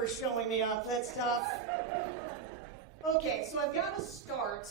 members showing me up. That's tough. Okay, so I've got to start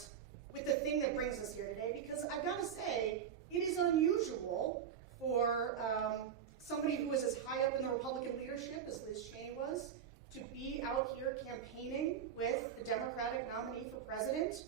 with the thing that brings us here today, because I've got to say, it is unusual for somebody who is as high up in the Republican leadership as Liz Cheney was to be out here campaigning with the Democratic nominee for president.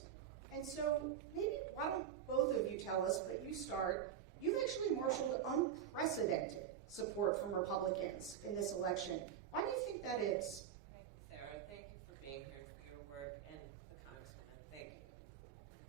And so maybe why don't both of you tell us, but you start. You've actually marshaled unprecedented support from Republicans in this election. Why do you think that is? Thank you, Sarah. Thank you for being here, for your work, and the Congressman. Thank you.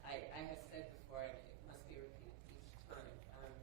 I have said before, and it must be repeated each time,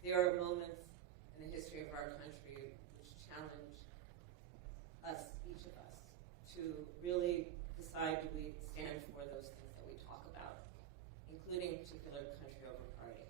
there are moments in the history of our country which challenge us, each of us, to really decide, do we stand for those things that we talk about, including particular country over party.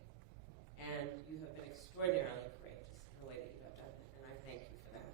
And you have been extraordinarily courageous in the way that you have done it, and I thank you for that.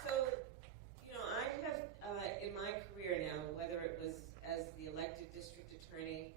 So, you know, I have, in my career now, whether it was as the elected district attorney,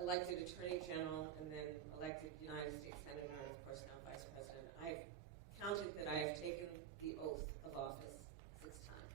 elected attorney general, and then elected United States Senator, and of course now Vice President, I've counted that I have taken the oath of office 6 times.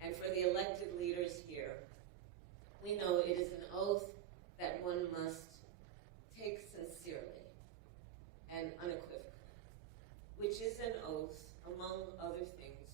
And for the elected leaders here, we know it is an oath that one must take sincerely and unequivocally, which is an oath, among other things,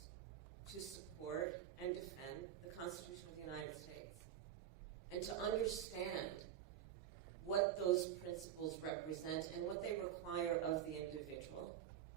to support and defend the Constitution of the United States, and to understand what those principles represent and what they require of the individual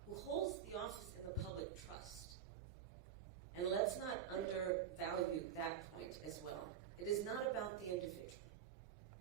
who holds the office in the public trust. And let's not undervalue that point as well. It is not about the individual.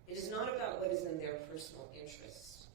It is not about what is in their personal interest.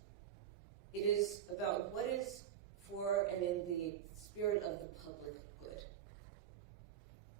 It is about what is for and in the spirit of the public good.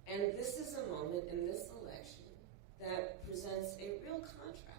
And this is a moment in this election that presents a real contrast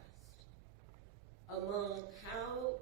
among how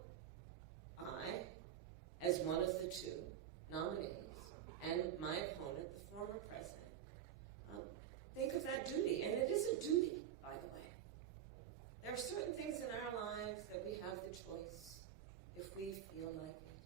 I, as one of the 2 nominees, and my opponent, the former president, think of that duty. And it is a duty, by the way. There are certain things in our lives that we have the choice if we feel like it.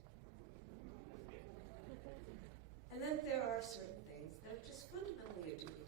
And then there are certain things that are just fundamentally a duty.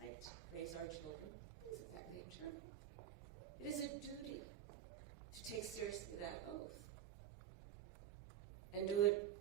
Like to raise our children, things of that nature. It is a duty to take seriously that oath and do it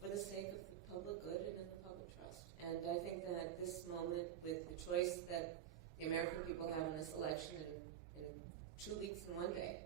for the sake of the public good and in the public trust. And I think that this moment, with the choice that the American people have in this election in 2 weeks and 1 day,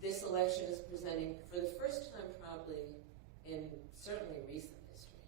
this election is presenting, for the first time probably in certainly recent history,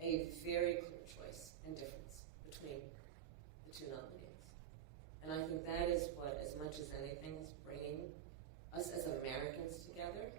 a very clear choice and difference between the 2 nominees. And I think that is what, as much as anything, is bringing us as Americans together,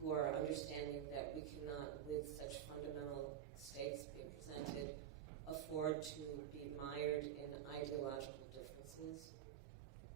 who are understanding that we cannot, with such fundamental stakes being presented, afford to be mired in ideological differences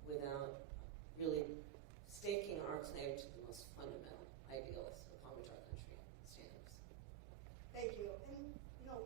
without really staking our claim to the most fundamental ideals upon which our country stands. Thank you. And, you know,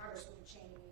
Congresswoman Cheney,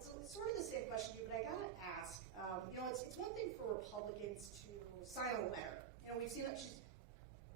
it's sort of the same question to you, but I gotta ask, you know, it's one thing for Republicans to sign a letter. You know, we've seen that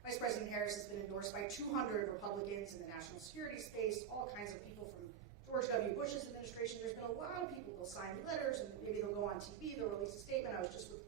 Vice President Harris has been endorsed by 200 Republicans in the national security space, all kinds of people from George W. Bush's administration. There's been a lot of people who'll sign letters, and maybe they'll go on TV, they'll release a statement. I was just with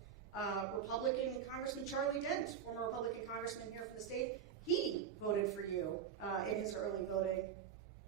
Republican Congressman Charlie Dent, former Republican congressman here from the state. He voted for you in his early voting.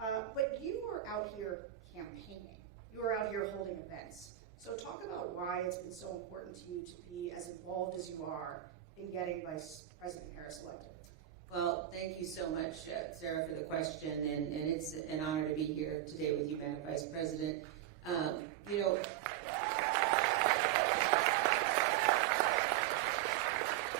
But you were out here campaigning. You were out here holding events. So talk about why it's been so important to you to be as involved as you are in getting Vice President Harris elected. Well, thank you so much, Sarah, for the question, and it's an honor to be here today with you, Madam Vice President. You know,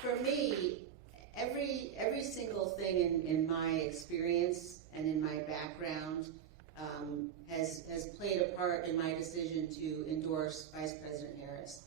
for me, every single thing in my experience and in my background has played a part in my decision to endorse Vice President Harris.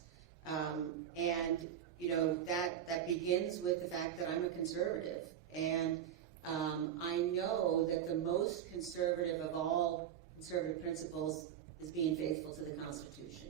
And you know, that begins with the fact that I'm a conservative. And I know that the most conservative of all conservative principles is being faithful to the Constitution.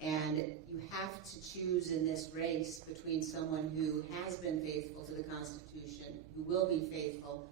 And you have to choose in this race between someone who has been faithful to the Constitution, who will be faithful,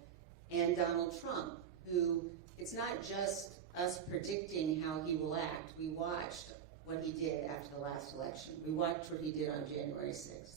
and Donald Trump, who, it's not just us predicting how he will act. We watched what he did after the last election. We watched what he did on January 6th.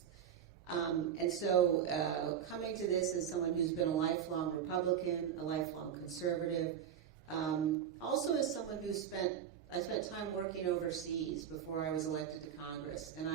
And so coming to this as someone who's been a lifelong Republican, a lifelong conservative, also as someone I spent time working overseas before I was elected to Congress, and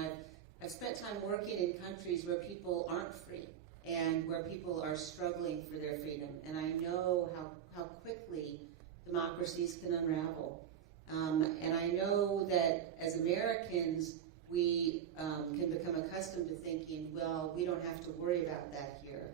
I've spent time working in countries where people aren't free and where people are struggling for their freedom, and I know how quickly democracies can unravel. And I know that as Americans, we can become accustomed to thinking, well, we don't have to worry about that here.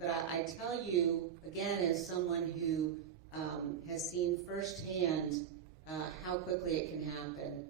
But I tell you, again, as someone who has seen firsthand how quickly it can happen,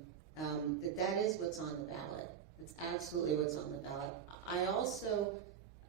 that is what's on the ballot. It's absolutely what's on the ballot. I also,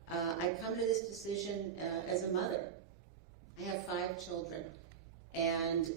I come to this decision as a mother. I have 5 children, and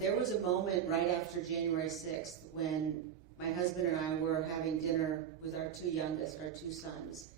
there was a moment right after January 6th when my husband and I were having dinner with our 2 youngest, our 2 sons,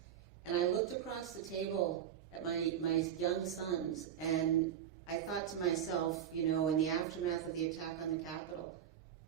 and I looked across the table at my young sons, and I thought to myself, you know, in the aftermath of the attack on the Capitol,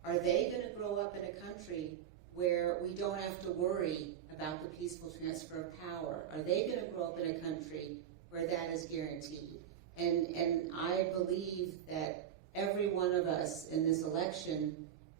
are they going to grow up in a country where we don't have to worry about the peaceful transfer of power? Are they going to grow up in a country where that is guaranteed? And I believe that every one of us in this election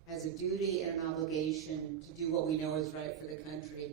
has a duty and an obligation to do what we know is right for the country,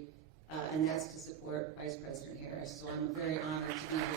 and that's to support Vice President Harris. So I'm very honored to be here.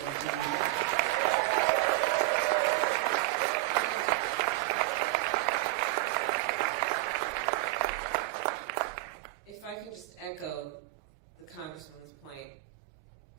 If I can just echo the Congresswoman's point.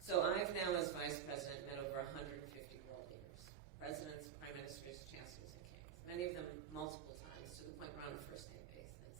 So I've now, as Vice President, met over 150 world leaders, presidents, prime ministers, chancellors, and kings, many of them multiple times, to the point where on a first-name basis.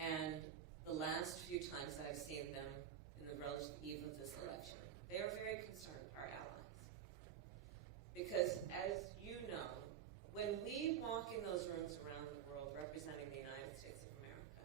And the last few times that I've seen them in the relative eve of this election, they are very concerned, our allies. Because as you know, when we walk in those rooms around the world representing the United States of America,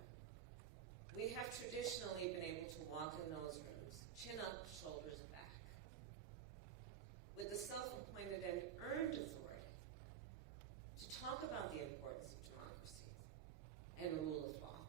we have traditionally been able to walk in those rooms, chin up, shoulders back, with the self-appointed and earned authority to talk about the importance of democracy and rule of law.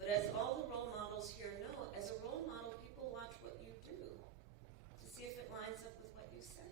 But as all the role models here know, as a role model, people watch what you do to see if it lines up with what you say.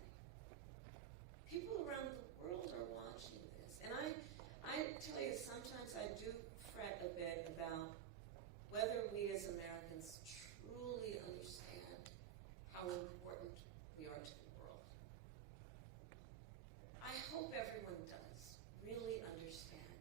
People around the world are watching this. And I tell you, sometimes I do fret a bit about whether we as Americans truly understand how important we are to the world. I hope everyone does really understand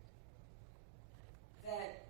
that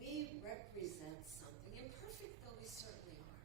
we represent something, imperfect though we certainly are,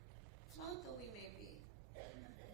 flawed though we may be.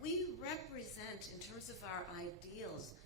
We represent, in terms of our ideals,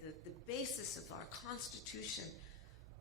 the basis of our Constitution,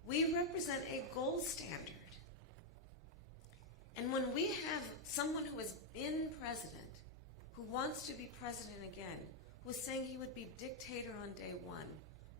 we represent a gold standard. And when we have someone who has been president, who wants to be president again, who is saying he would be dictator on day one,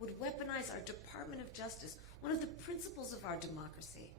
would weaponize our Department of Justice, one of the principles of our democracy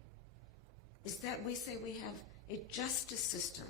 is that we say we have a justice system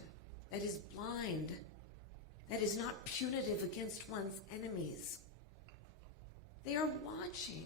that is blind, that is not punitive against one's enemies. They are watching.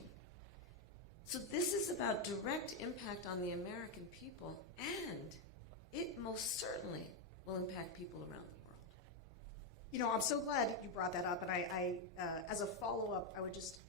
So this is about direct impact on the American people, and it most certainly will impact people around the world. You know, I'm so glad you brought that up, and I as a follow-up, I would just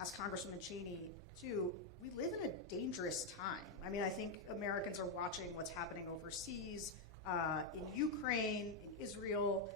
ask Congresswoman Cheney, too, we live in a dangerous time. I mean, I think Americans are watching what's happening overseas, in Ukraine, in Israel.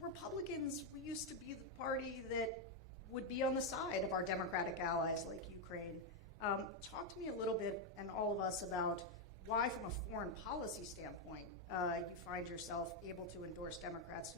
Republicans, we used to be the party that would be on the side of our Democratic allies like Ukraine. Talk to me a little bit, and all of us, about why, from a foreign policy standpoint, you find yourself able to endorse Democrats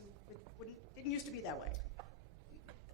who didn't used to be that way.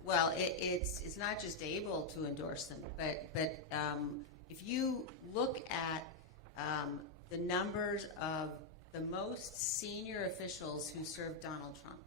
Well, it's not just able to endorse them, but if you look at the numbers of the most senior officials who served Donald Trump,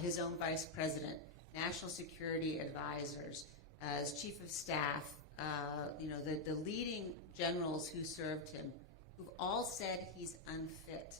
his own vice president, national security advisors, as chief of staff, the leading generals who served him, who've all said he's unfit.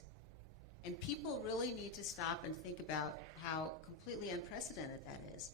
And people really need to stop and think about how completely unprecedented that is.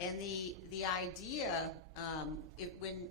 And the idea, when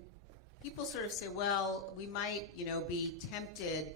people sort of say, well, we might, be tempted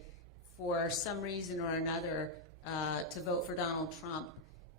for some reason or another to vote for Donald Trump.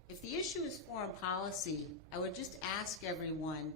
If the issue is foreign policy, I would just ask everyone,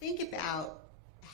think about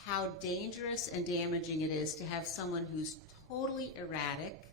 how dangerous and damaging it is to have someone who's totally erratic,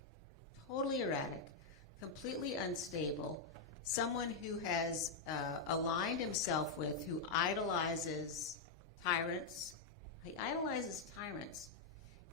completely unstable, someone who has aligned himself with, who idolizes tyrants. He idolizes tyrants.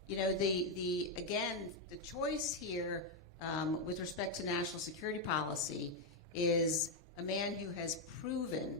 The choice here with respect to national security policy is a man who has proven,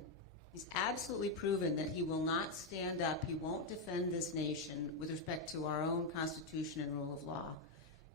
he's absolutely proven that he will not stand up, he won't defend this nation with respect to our own Constitution and rule of law.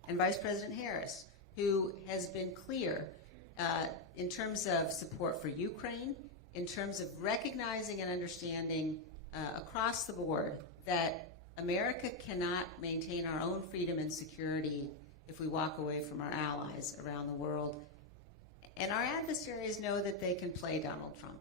And Vice President Harris, who has been clear in terms of support for Ukraine, in terms of recognizing and understanding across the board that America cannot maintain our own freedom and security if we walk away from our allies around the world. And our adversaries know that they can play Donald Trump.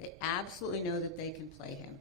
They absolutely know that they can play him.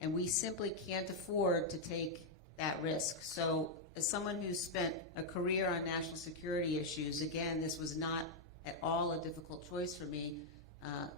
And we simply can't afford to take that risk. So as someone who's spent a career on national security issues, again, this was not at all a difficult choice for me.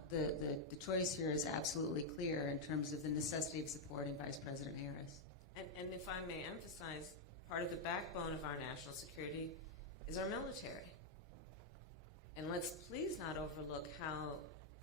The choice here is absolutely clear in terms of the necessity of supporting Vice President Harris. And if I may emphasize, part of the backbone of our national security is our military. And let's please not overlook how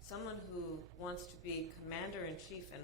someone who wants to be commander-in-chief and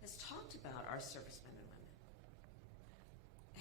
has talked about our servicemen and women,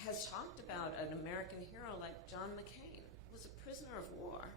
has talked about an American hero like John McCain, who was a prisoner of war,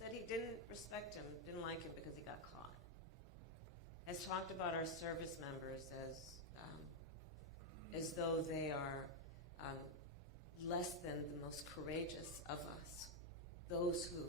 said he didn't respect him, didn't like him because he got caught, has talked about our service members as though they are less than the most courageous of us, those who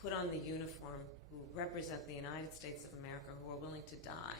put on the uniform, who represent the United States of America, who are willing to die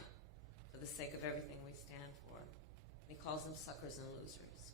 for the sake of everything we stand for. And he calls them suckers and losers.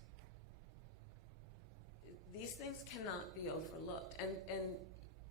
These things cannot be overlooked. And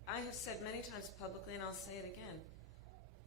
I have said many times publicly, and I'll say it again,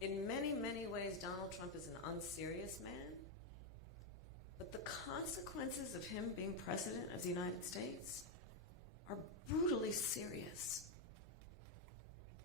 in many, many ways, Donald Trump is an unserious man, but the consequences of him being president of the United States are brutally serious.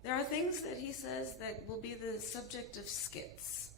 There are things that he says that will be the subject of skits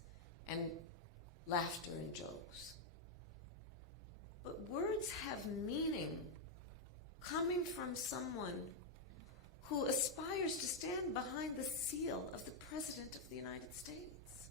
and laughter and jokes. But words have meaning coming from someone who aspires to stand behind the seal of the President of the United States.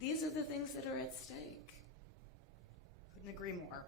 These are the things that are at stake. Couldn't agree more.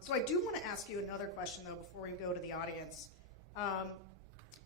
So I do want to ask you another question, though, before we go to the audience.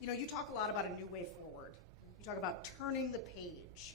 You talk a lot about a new way forward. You talk about turning the page.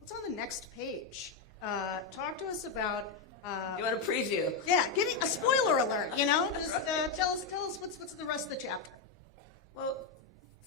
What's on the next page? Talk to us about... you want a preview? Yeah, give me a spoiler alert, Just tell us what's the rest of the chapter. Well,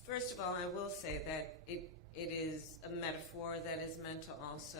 first of all, I will say that it is a metaphor that is meant to also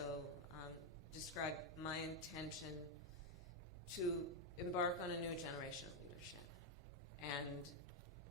describe my intention to embark on a new generation of leadership. And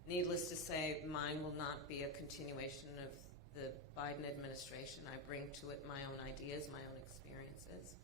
needless to say, mine will not be a continuation of the Biden administration. I bring to it my own ideas, my own experiences.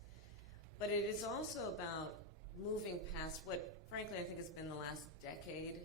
But it is also about moving past what, frankly, I think has been the last decade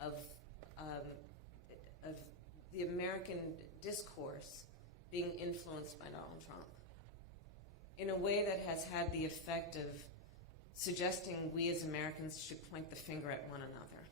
of the American discourse being influenced by Donald Trump in a way that has had the effect of suggesting we as Americans should point the finger at one another,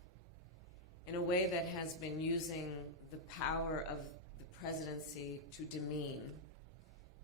in a way that has been using the power of the presidency to demean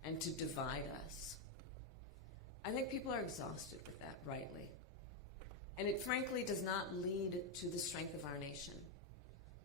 and to divide us. I think people are exhausted with that, rightly. And it frankly does not lead to the strength of our nation,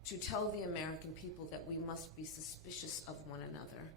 to tell the American people that we must be suspicious of one another,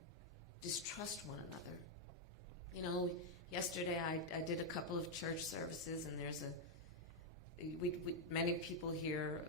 distrust one another. Yesterday I did a couple of church services, and there's many people here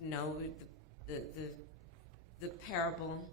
know the parable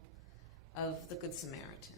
of the Good Samaritan.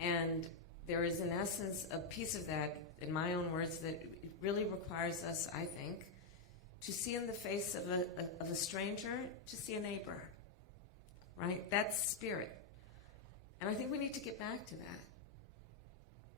And there is, in essence, a piece of that, in my own words, that it really requires us, I think, to see in the face of a stranger, to see a neighbor, right? That's spirit. And I think we need to get back to that.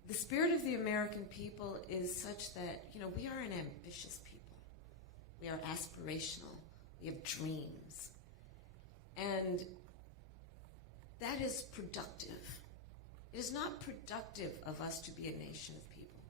The spirit of the American people is such that, we are an ambitious people. We are aspirational. We have dreams. And that is productive. It is not productive of us to be a nation of people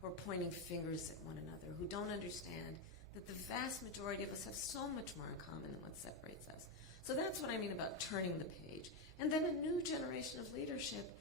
who are pointing fingers at one another, who don't understand that the vast majority of us have so much more in common than what separates us. So that's what I mean about turning the page. And then a new generation of leadership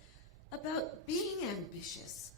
about being ambitious,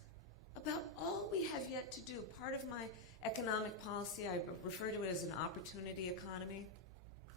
about all we have yet to do. Part of my economic policy, I refer to it as an opportunity economy,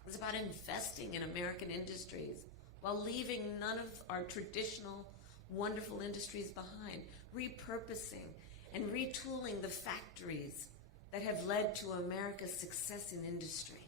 is about investing in American industries while leaving none of our traditional wonderful industries behind, repurposing and retooling the factories that have led to America's success in industry,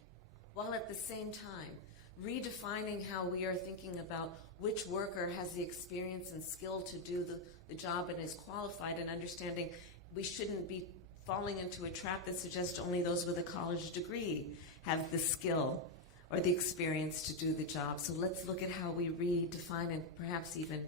while at the same time redefining how we are thinking about which worker has the experience and skill to do the job and is qualified, and understanding we shouldn't be falling into a trap that suggests only those with a college degree have the skill or the experience to do the job. So let's look at how we redefine and perhaps even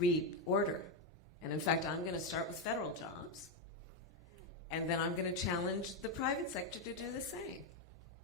reorder. And in fact, I'm going to start with federal jobs, and then I'm going to challenge the private sector to do the same.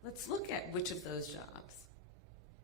Let's look at which of those jobs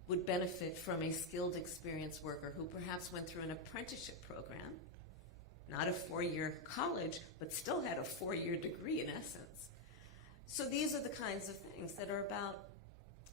would benefit from a skilled, experienced worker who perhaps went through an apprenticeship program, not a 4-year college, but still had a 4-year degree in essence. So these are the kinds of things that are about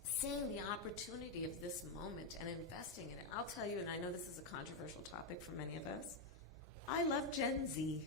seeing the opportunity of this moment and investing in it. I'll tell you, and I know this is a controversial topic for many of us, I love Gen Z.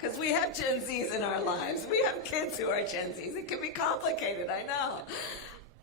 Because we have Gen Zs in our lives. We have kids who are Gen Zs. It can be complicated, I know.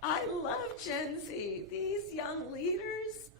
I love Gen Z. These young leaders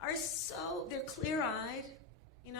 are they're clear-eyed.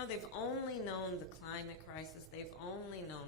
They've only known the climate crisis. They've only known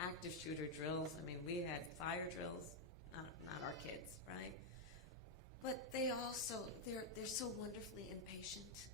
active shooter drills. I mean, we had fire drills, not our kids, right? But they're so wonderfully impatient.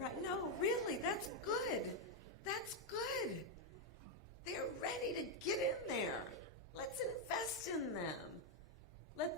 Right? No, really, that's good. That's good. They're ready to get in there. Let's invest in them.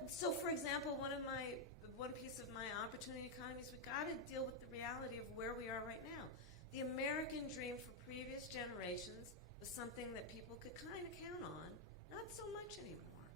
So, for example, one piece of my opportunity economy is we got to deal with the reality of where we are right now. The American dream for previous generations was something that people could kind of count on, not so much anymore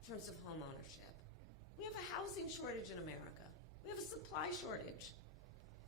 in terms of home ownership. We have a housing shortage in America. We have a supply shortage.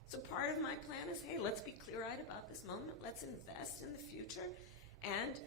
So part of my plan is, hey, let's be clear-eyed about this moment. Let's invest in the future. And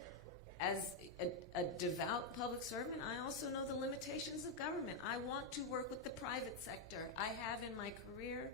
as a devout public servant, I also know the limitations of government. I want to work with the private sector. I have in my career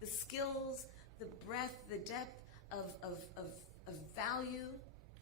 the skills, the breadth, the depth of value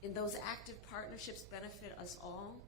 in those active partnerships benefit us all.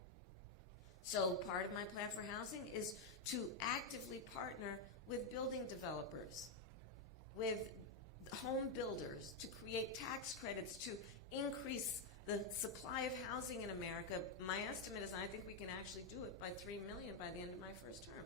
So part of my plan for housing is to actively partner with building developers, with home builders, to create tax credits, to increase the supply of housing in America. My estimate is I think we can actually do it by 3 million by the end of my first term.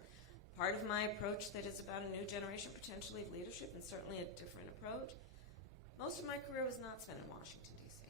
Part of my approach that is about a new generation potentially of leadership, and certainly a different approach. Most of my career was not spent in Washington, D.C.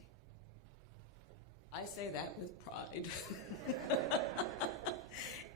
I say that with pride.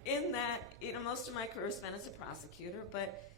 In that, most of my career was spent as a prosecutor, but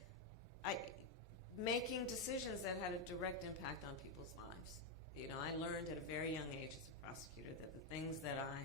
making decisions that had a direct impact on people's lives. I learned at a very young age as a prosecutor that the things that I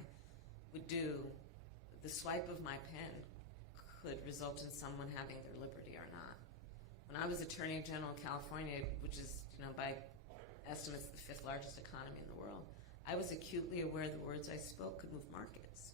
would do, the swipe of my pen could result in someone having their liberty or not. When I was Attorney General in California, which is, by estimates, the 5th largest economy in the world, I was acutely aware the words I spoke could move markets.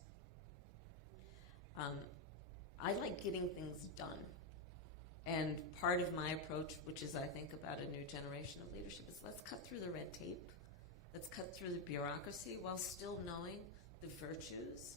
I like getting things done. And part of my approach, which is, I think, about a new generation of leadership, is let's cut through the red tape. Let's cut through the bureaucracy while still knowing the virtues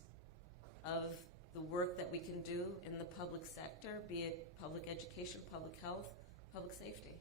of the work that we can do in the public sector, be it public education, public health, public safety.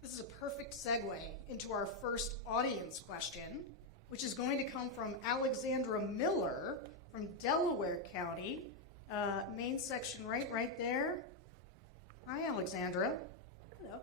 This is a perfect segue into our first audience question, which is going to come from Alexandra Miller from Delaware County, main section right there. Hi, Alexandra. Hello.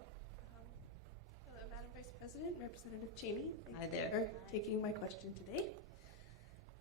Hello, Madam Vice President, Representative Cheney. Hi Thank there. you for taking my question today.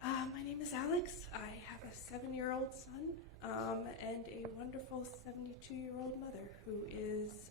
My name is Alex. I have a 7-year-old son and a wonderful 72-year-old mother who is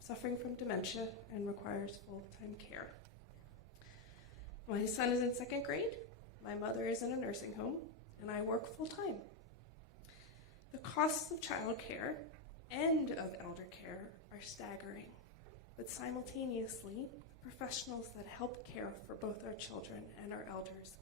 suffering from dementia and requires full-time care. My son is in 2nd grade. My mother is in a nursing home, and I work full-time. The costs of childcare and of elder care are staggering, but simultaneously, professionals that help care for both our children and our elders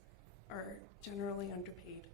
are generally underpaid,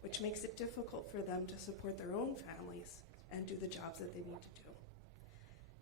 which makes it difficult for them to support their own families and do the jobs that they need to do.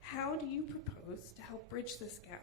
How do you propose to help bridge this gap,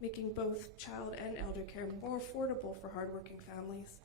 making both child and elder care more affordable for hardworking families,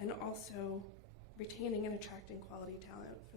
and also retaining and attracting quality talent for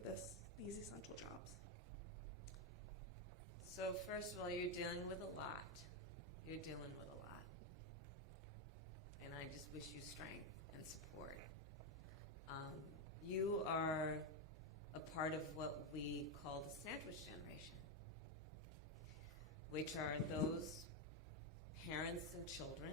these essential jobs? So first of all, you're dealing with a lot. You're dealing with a lot. And I just wish you strength and support. You are a part of what we call the sandwich generation, which are those parents and children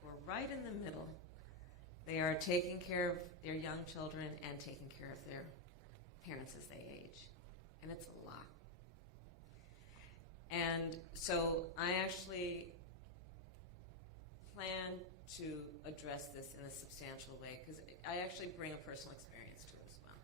who are right in the middle. They are taking care of their young children and taking care of their parents as they age. And it's a lot. And so I actually plan to address this in a substantial way because I actually bring a personal experience to it as well.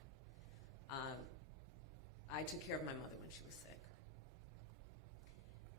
I took care of my mother when she was sick.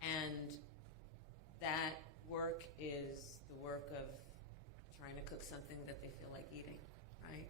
And that work is the work of trying to cook something that they feel like eating, right?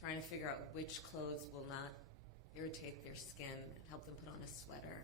Trying to figure out which clothes will not irritate their skin, help them put on a sweater.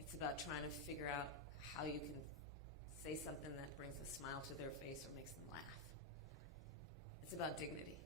It's about trying to figure out how you can say something that brings a smile to their face or makes them laugh. It's about dignity.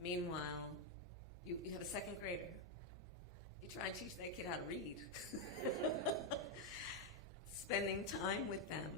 Meanwhile, you have a 2nd grader. You try and teach that kid how to read. Spending time with them,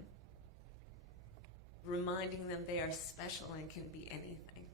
reminding them they are special and can be anything.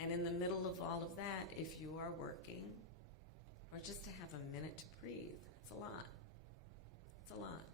And in the middle of all of that, if you are working, or just to have a minute to breathe, it's a lot. It's a lot.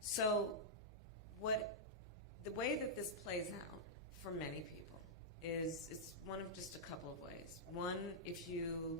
So the way that this plays out for many people is it's one of just a couple of ways. One, if you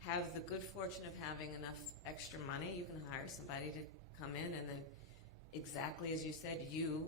have the good fortune of having enough extra money, you can hire somebody to come in and then, exactly as you said, you,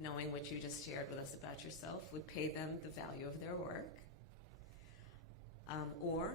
knowing what you just shared with us about yourself, would pay them the value of their work. Or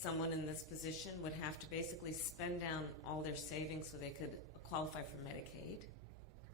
someone in this position would have to basically spend down all their savings so they could qualify for Medicaid,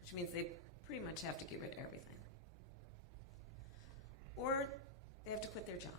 which means they pretty much have to give it everything. Or they have to quit their job,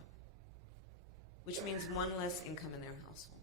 which means one less income in their household.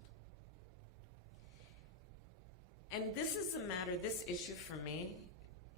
And this issue for me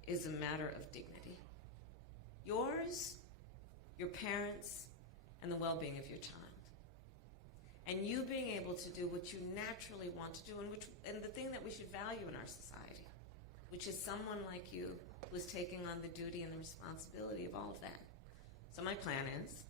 is a matter of dignity. Yours, your parents, and the well-being of your child. And you being able to do what you naturally want to do, and the thing that we should value in our society, which is someone like you who is taking on the duty and the responsibility of all of that. So my plan is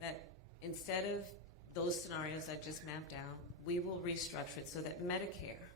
that instead of those scenarios I just mapped out, we will restructure it so that Medicare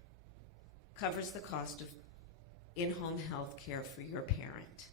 covers the cost of in-home health care for your parent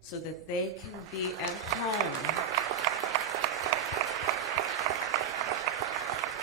so that they can be at home.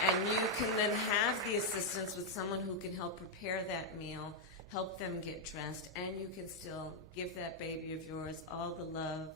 And you can then have the assistance with someone who can help prepare that meal, help them get dressed, and you can still give that baby of yours all the love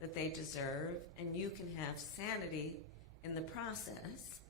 that they deserve, and you can have sanity in the process,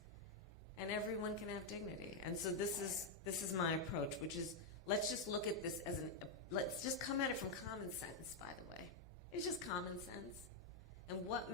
and everyone can have dignity. And so this is my approach, which is let's just look at this as let's just come at it from common sense, by the way. It's just common sense. And what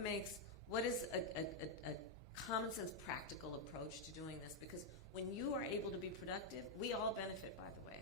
is a common sense, practical approach to doing this? Because when you are able to be productive, we all benefit, by the way.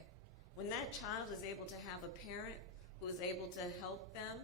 When that child is able to have a parent who is able to help them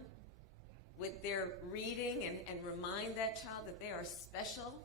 with their reading and remind that child that they are special,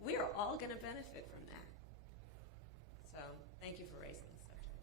we are all going to benefit from that. So thank you for raising the subject.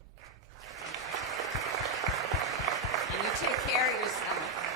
And you take care of yourself.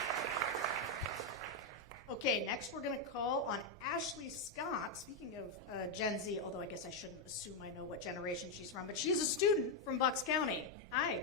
Okay, next we're going to call on Ashley Scott. Speaking of Gen Z, although I guess I shouldn't assume I know what generation she's from, but she's a student from Bucks County. Hi.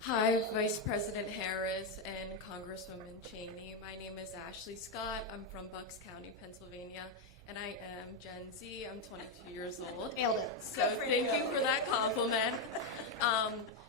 Hi, Vice President Harris and Congresswoman Cheney. My name is Ashley Scott. I'm from Bucks County, Pennsylvania, and I am Gen Z. I'm 22 years old. Nailed it. So thank you for that compliment.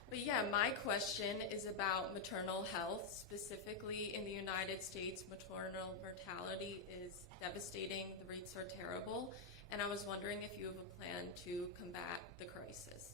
But yeah, my question is about maternal health. Specifically in the United States, maternal mortality is devastating. The rates are terrible. And I was wondering if you have a plan to combat the crisis.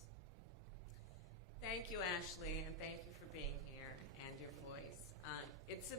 Thank you, Ashley, and thank you for being here and your voice. It's a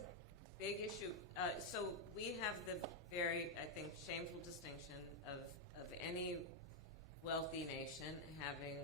big issue. So we have the very, I think, shameful distinction of any wealthy nation having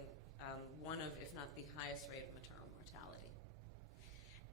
one of, if not the highest rate of maternal mortality.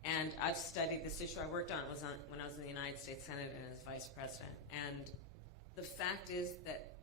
And I've studied this issue. I worked on it when I was in the United States Senate and as vice president. And the fact is that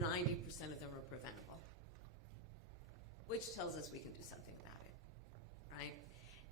90% of them are preventable, which tells us we can do something about it, right?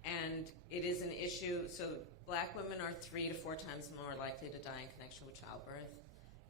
And it is an issue. So Black women are 3 to 4 times more likely to die in connection with childbirth.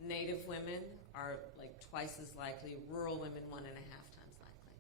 Native women are like twice as likely. Rural women 1.5 times likely.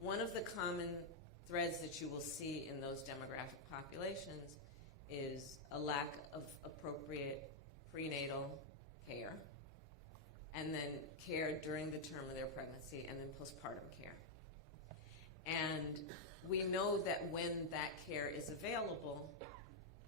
One of the common threads that you will see in those demographic populations is a lack of appropriate prenatal care, and then care during the term of their pregnancy, and then postpartum care. And we know that when that care is available,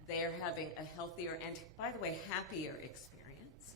they're having a healthier and, by the way, happier experience.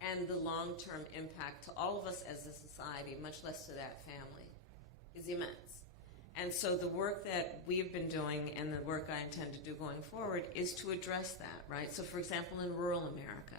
And the long-term impact to all of us as a society, much less to that family, is immense. And so the work that we've been doing and the work I intend to do going forward is to address that, right? So for example, in rural America,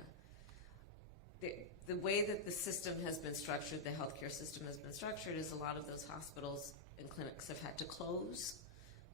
the way that the system has been structured, the healthcare system has been structured, is a lot of those hospitals and clinics have had to close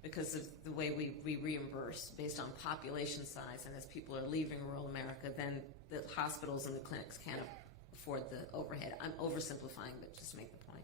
because of the way we reimburse based on population size. And as people are leaving rural America, then the hospitals and the clinics can't afford the overhead. I'm oversimplifying, but just to make the point.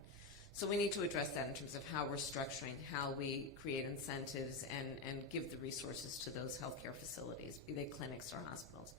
So we need to address that in terms of how we're structuring, how we create incentives and give the resources to those healthcare facilities, be they clinics or hospitals.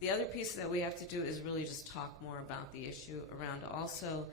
The other piece that we have to do is really just talk more about the issue around also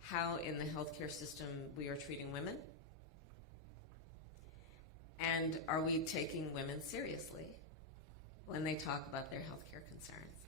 how in the healthcare system we are treating women. And are we taking women seriously when they talk about their healthcare concerns?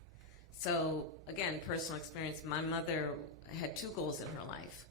So again, personal experience, my mother had 2 goals in her life: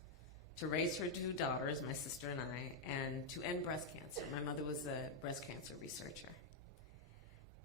to raise her 2 daughters, my sister and I, and to end breast cancer. My mother was a breast cancer researcher.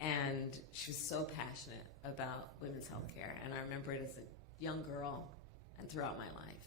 And she was so passionate about women's health care. And I remember it as a young girl and throughout my life.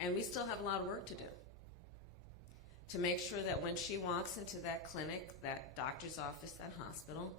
And we still have a lot of work to do to make sure that when she walks into that clinic, that doctor's office, that hospital,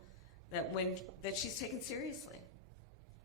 that she's taken seriously.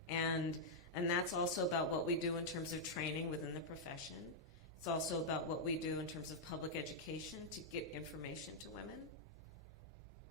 And that's also about what we do in terms of training within the profession. It's also about what we do in terms of public education to get information to women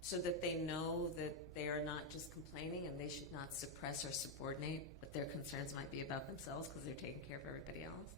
so that they know that they are not just complaining and they should not suppress or subordinate, but their concerns might be about themselves because they're taking care of everybody else.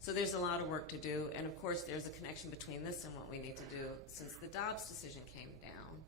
So there's a lot of work to do, and of course there's a connection between this and what we need to do. Since the Dobbs decision came down,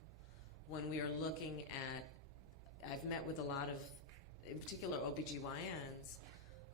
when we are looking at, I've met with a lot of, in particular OBGYNs,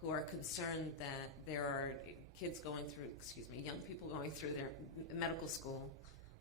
who are concerned that there are kids going through, young people going through their medical school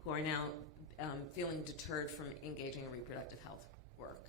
who are now feeling deterred from engaging in reproductive health work.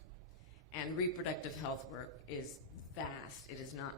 And reproductive health work is vast. It is not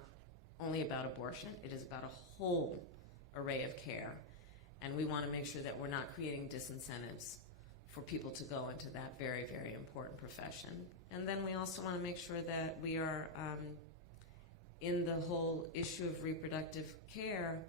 only about abortion. It is about a whole array of care. And we want to make sure that we're not creating disincentives for people to go into that very, very important profession. And then we also want to make sure that we are in the whole issue of reproductive care,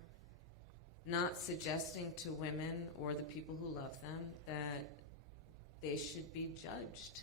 not suggesting to women or the people who love them that they should be judged.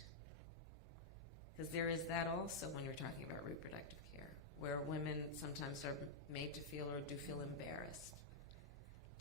Because there is that also when you're talking about reproductive care, where women sometimes are made to feel or do feel embarrassed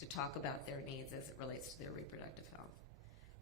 to talk about their needs as it relates to their reproductive health.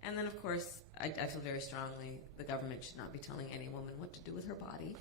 And then, of course, I feel very strongly the government should not be telling any woman what to do with her body.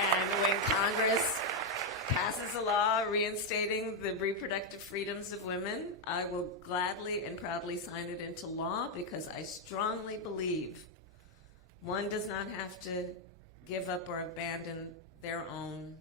And when Congress passes a law reinstating the reproductive freedoms of women, I will gladly and proudly sign it into law, because I strongly believe one does not have to give up or abandon their own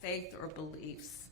faith or beliefs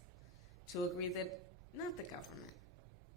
to agree that not the government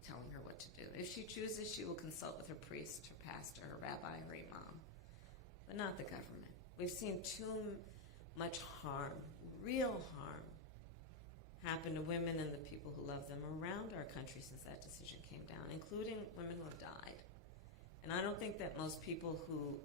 telling her what to do. If she chooses, she will consult with her priest, her pastor, her rabbi, her imam, but not the government. We've seen too much harm, real harm, happen to women and the people who love them around our country since that decision came down, including women who have died. And I don't think that most people who,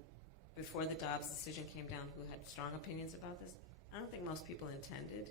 before the Dobbs decision came down, who had strong opinions about this, I don't think most people intended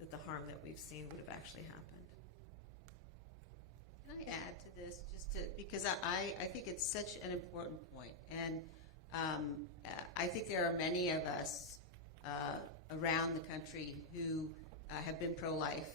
that the harm that we've seen would have actually happened. Can I add to this, because I think it's such an important point, and I think there are many of us around the country who have been pro-life,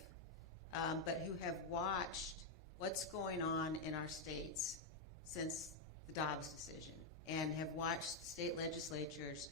but who have watched what's going on in our states since the Dobbs decision, and have watched state legislatures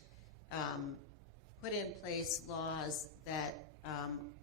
put in place laws that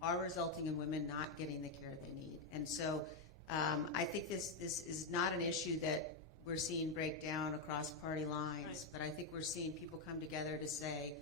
are resulting in women not getting the care they need. And so I think this is not an issue that we're seeing break down across party lines, right, but I think we're seeing people come together to say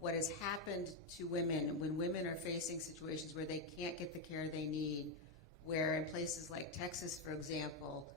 what has happened to women when women are facing situations where they can't get the care they need, where in places like Texas, for example,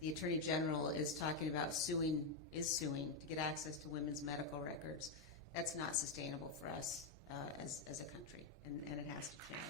the Attorney General is talking about suing to get access to women's medical records. That's not sustainable for us as a country, and it has to change.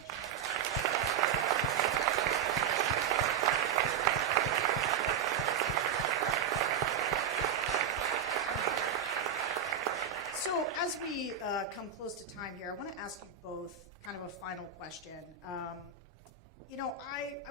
So as we come close to time here, I want to ask you both kind of a final question. I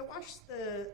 watched the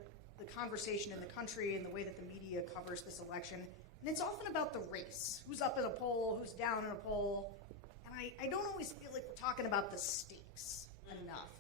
conversation in the country and the way that the media covers this election, and it's often about the race. Who's up in a poll, who's down in a poll, and I don't always feel like we're talking about the stakes enough.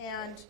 And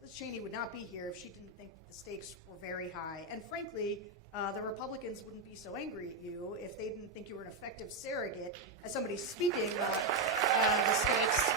Liz Cheney would not be here if she didn't think that the stakes were very high. And frankly, the Republicans wouldn't be so angry at you if they didn't think you were an effective surrogate as somebody speaking the stakes.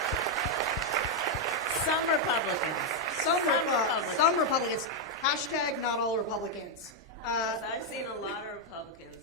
Some Republicans. Some Republicans. Hashtag not all Republicans. I've seen a lot of Republicans.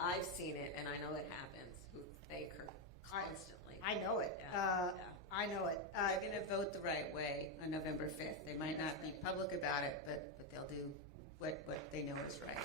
I've seen it, and I know it happens, who fake her constantly. I know it. Yeah. I know it. They're going to vote the right way on November 5th. They might not be public about it, but they'll do what they know is right.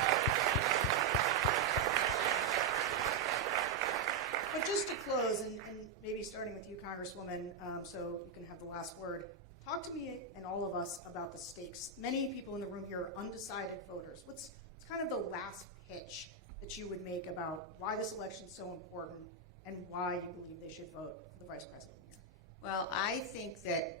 But just to close, and maybe starting with you, Congresswoman, so you can have the last word, talk to me and all of us about the stakes. Many people in the room here are undecided voters. What's kind of the last pitch that you would make about why this election is so important and why you believe they should vote for the Vice President here? Well, I think that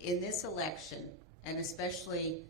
in this election, and especially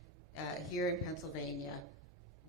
here in Pennsylvania,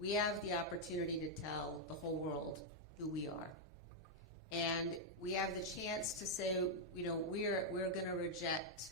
we have the opportunity to tell the whole world who we are. And we have the chance to say, we're going to reject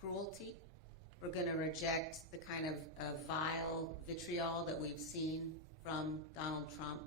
cruelty. We're going to reject the kind of vile vitriol that we've seen from Donald Trump.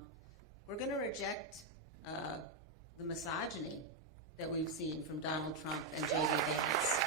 We're going to reject the misogyny that we've seen from Donald Trump and J.D. Vance.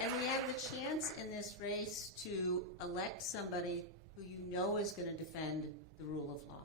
And we have the chance in this race to elect somebody who you know is going to defend the rule of law.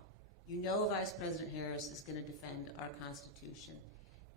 You know Vice President Harris is going to defend our Constitution.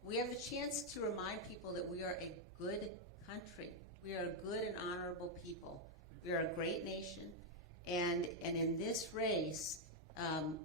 We have the chance to remind people that we are a good country. We are a good and honorable people. We are a great nation. And in this race,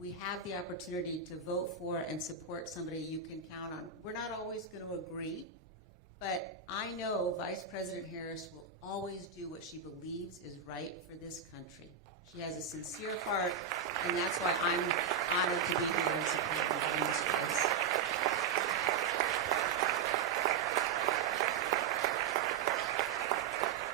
we have the opportunity to vote for and support somebody you can count on. We're not always going to agree, but I know Vice President Harris will always do what she believes is right for this country. She has a sincere heart, and that's why I'm honored to be here and support her in this race.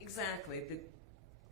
Exactly.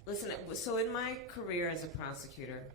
Listen, so in my career as a prosecutor,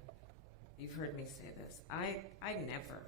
you've heard me say this, I never,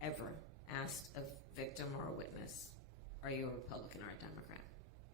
ever asked a victim or a witness, are you a Republican or a Democrat?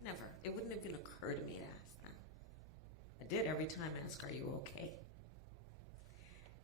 Never. It wouldn't even occur to me to ask them. I did every time ask, are you okay?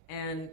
And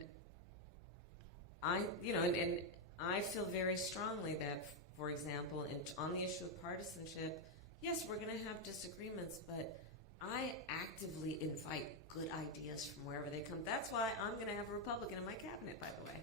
I feel very strongly that, for example, on the issue of partisanship, yes, we're going to have disagreements, but I actively invite good ideas from wherever they come. That's why I'm going to have a Republican in my cabinet, by the way.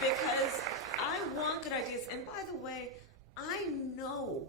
Because I want good ideas. And by the way, I know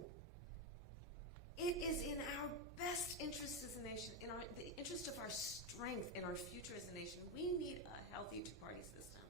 it is in our best interest as a nation, in the interest of our strength in our future as a nation. We need a healthy two-party system.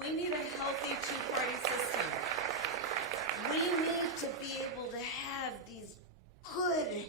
We need a healthy two-party system. We need to be able to have these good,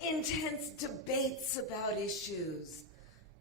intense debates about issues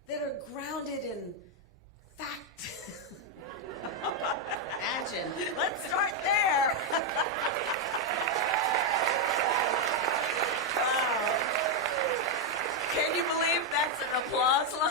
that are grounded in fact. Imagine. Let's start there. Wow. Can you believe that's an applause line?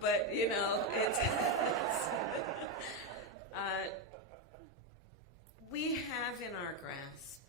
But, you know, we have in our grasp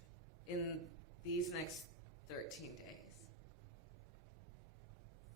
in these next 13 days,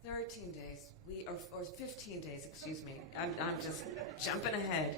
or 15 days, excuse me. I'm just jumping ahead.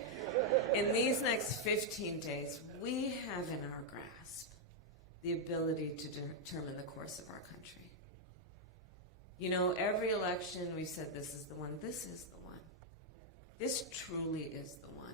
In these next 15 days, we have in our grasp the ability to determine the course of our country. You know, every election we said this is the one. This is the one. This truly is the one.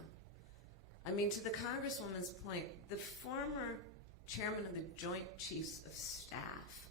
I mean, to the Congresswoman's point, the former chairman of the Joint Chiefs of Staff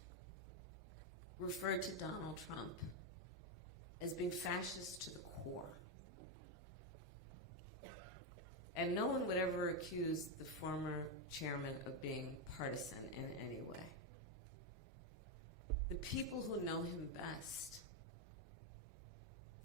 referred to Donald Trump as being fascist to the core. And no one would ever accuse the former chairman of being partisan in any way. The people who know him best,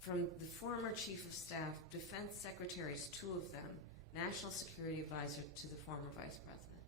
from the former chief of staff, defense secretaries, 2 of them, national security advisor to the former vice president.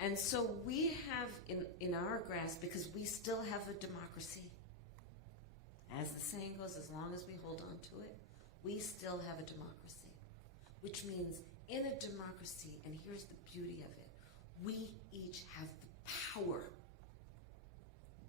And so we have in our grasp, because we still have a democracy, as the saying goes, as long as we hold on to it, we still have a democracy. Which means in a democracy, and here's the beauty of it, we each have the power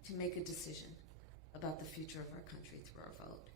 to make a decision about the future of our country through our vote.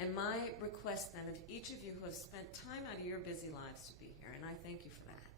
And my request then of each of you who have spent time out of your busy lives to be here, and I thank you for that,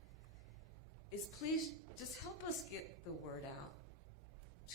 is please just help us get the word out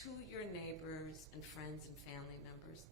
to your neighbors and friends and family members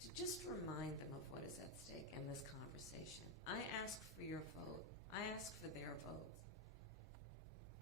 to just remind them of what is at stake in this conversation. I ask for your vote. I ask for their votes.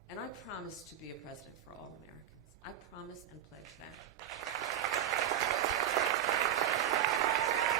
And I promise to be a president for all Americans. I promise and pledge that.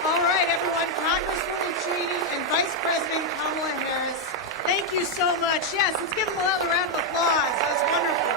All right, everyone, Congresswoman Cheney and Vice President Kamala Harris, thank you so much. Yes, let's give them another round of applause. That was wonderful.